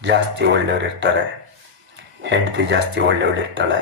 ಜಾಸ್ತಿ ಒಳ್ಳೆಯವರು ಇರ್ತಾರೆ, ಹೆಂಡತಿ ಜಾಸ್ತಿ ಒಳ್ಳೆಯವಳು ಇರ್ತಾಳೆ,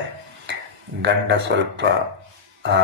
ಗಂಡ ಸ್ವಲ್ಪ ಆ,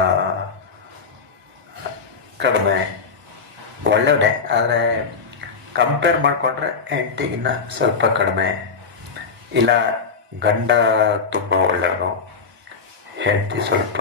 ಕಡಿಮೆ ಒಳ್ಳೆಯವನೇ, ಆದರೆ ಕಂಪೇರ್ ಮಾಡಿಕೊಂಡ್ರೆ ಹೆಂಡತಿಗಿನ್ನ ಸ್ವಲ್ಪ ಕಡಿಮೆ. ಇಲ್ಲ ಗಂಡ ತುಂಬ ಒಳ್ಳೆಯವನು, ಹೆಂಡತಿ ಸ್ವಲ್ಪ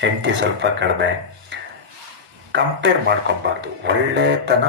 ಹೆಂಡತಿ ಸ್ವಲ್ಪ ಕಡಿಮೆ. ಕಂಪೇರ್ ಮಾಡ್ಕೊಬಾರ್ದು. ಒಳ್ಳೆತನ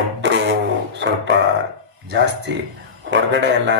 ಒಬ್ಬರು ಸ್ವಲ್ಪ ಜಾಸ್ತಿ ಹೊರಗಡೆ ಎಲ್ಲ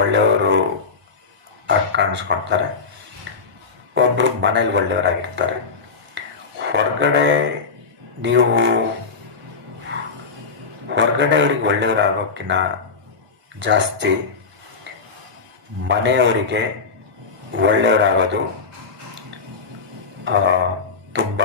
ಒಳ್ಳೆಯವರು ಕಾಣಿಸ್ಕೊಳ್ತಾರೆ, ಒಬ್ಬರು ಮನೇಲಿ ಒಳ್ಳೆಯವರಾಗಿರ್ತಾರೆ. ಹೊರಗಡೆ ನೀವು ಹೊರಗಡೆಯವ್ರಿಗೆ ಒಳ್ಳೆಯವರಾಗೋಕ್ಕಿಂತ ಜಾಸ್ತಿ ಮನೆಯವರಿಗೆ ಒಳ್ಳೆಯವರಾಗೋದು ತುಂಬ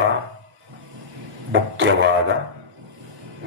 ಮುಖ್ಯವಾದ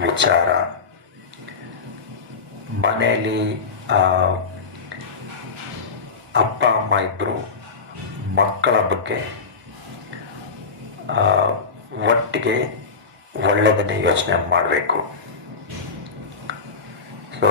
ವಿಚಾರ. ಮನೆಯಲ್ಲಿ ಅಪ್ಪ ಅಮ್ಮ ಇಬ್ಬರು ಮಕ್ಕಳ ಬಗ್ಗೆ ಒಟ್ಟಿಗೆ ಒಳ್ಳೆಯದನ್ನೇ ಯೋಚನೆ ಮಾಡಬೇಕು. ಸೊ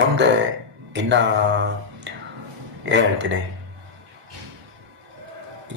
ಮುಂದೆ ಇನ್ನು ಏನು ಹೇಳ್ತೀನಿ,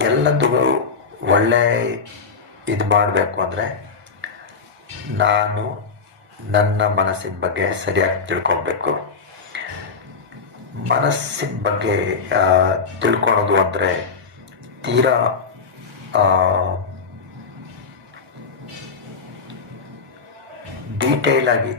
ಎಲ್ಲದೂ ಒಳ್ಳೆ ಇದು ಮಾಡಬೇಕು ಅಂದರೆ ನಾನು ನನ್ನ ಮನಸ್ಸಿನ ಬಗ್ಗೆ ಸರಿಯಾಗಿ ತಿಳ್ಕೊಬೇಕು. ಮನಸ್ಸಿನ ಬಗ್ಗೆ ತಿಳ್ಕೊಳೋದು ಅಂದರೆ ತೀರಾ ಡೀಟೇಲಾಗಿ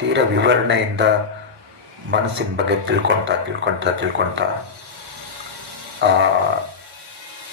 ತೀರಾ ವಿವರಣೆಯಿಂದ ಮನಸ್ಸಿನ ಬಗ್ಗೆ ತಿಳ್ಕೊಳ್ತಾ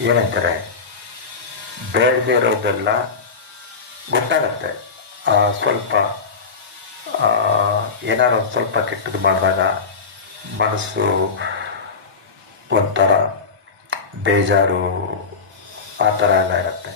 ಏನಂತಾರೆ, ಬೇಡದೇ ಇರೋದೆಲ್ಲ ಗೊತ್ತಾಗತ್ತೆ. ಸ್ವಲ್ಪ ಏನಾರು ಒಂದು ಸ್ವಲ್ಪ ಕೆಟ್ಟದ್ದು ಮಾಡಿದಾಗ ಮನಸ್ಸು ಒಂಥರ ಬೇಜಾರು ಆ ಥರ ಎಲ್ಲ ಇರುತ್ತೆ.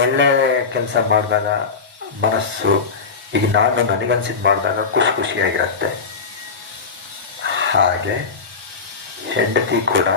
ಒಳ್ಳೆಯ ಕೆಲಸ ಮಾಡಿದಾಗ ಮನಸ್ಸು, ಈಗ ನಾನು ನನಗನ್ಸಿದ್ದು ಮಾಡಿದಾಗ ಖುಷಿಯಾಗಿರುತ್ತೆ. ಹಾಗೆ ಹೆಂಡತಿ ಕೂಡ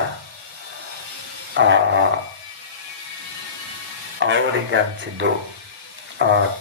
ಅವರಿಗೆ ಅನಿಸಿದ್ದು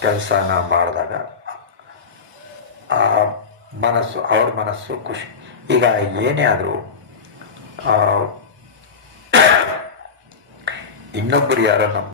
ಕೆಲಸನ ಮಾಡಿದಾಗ ಅವ್ರ ಮನಸ್ಸು ಖುಷಿ. ಈಗ ಏನೇ ಆದರೂ ಇನ್ನೊಬ್ಬರು ಯಾರೋ ನಮ್ಮ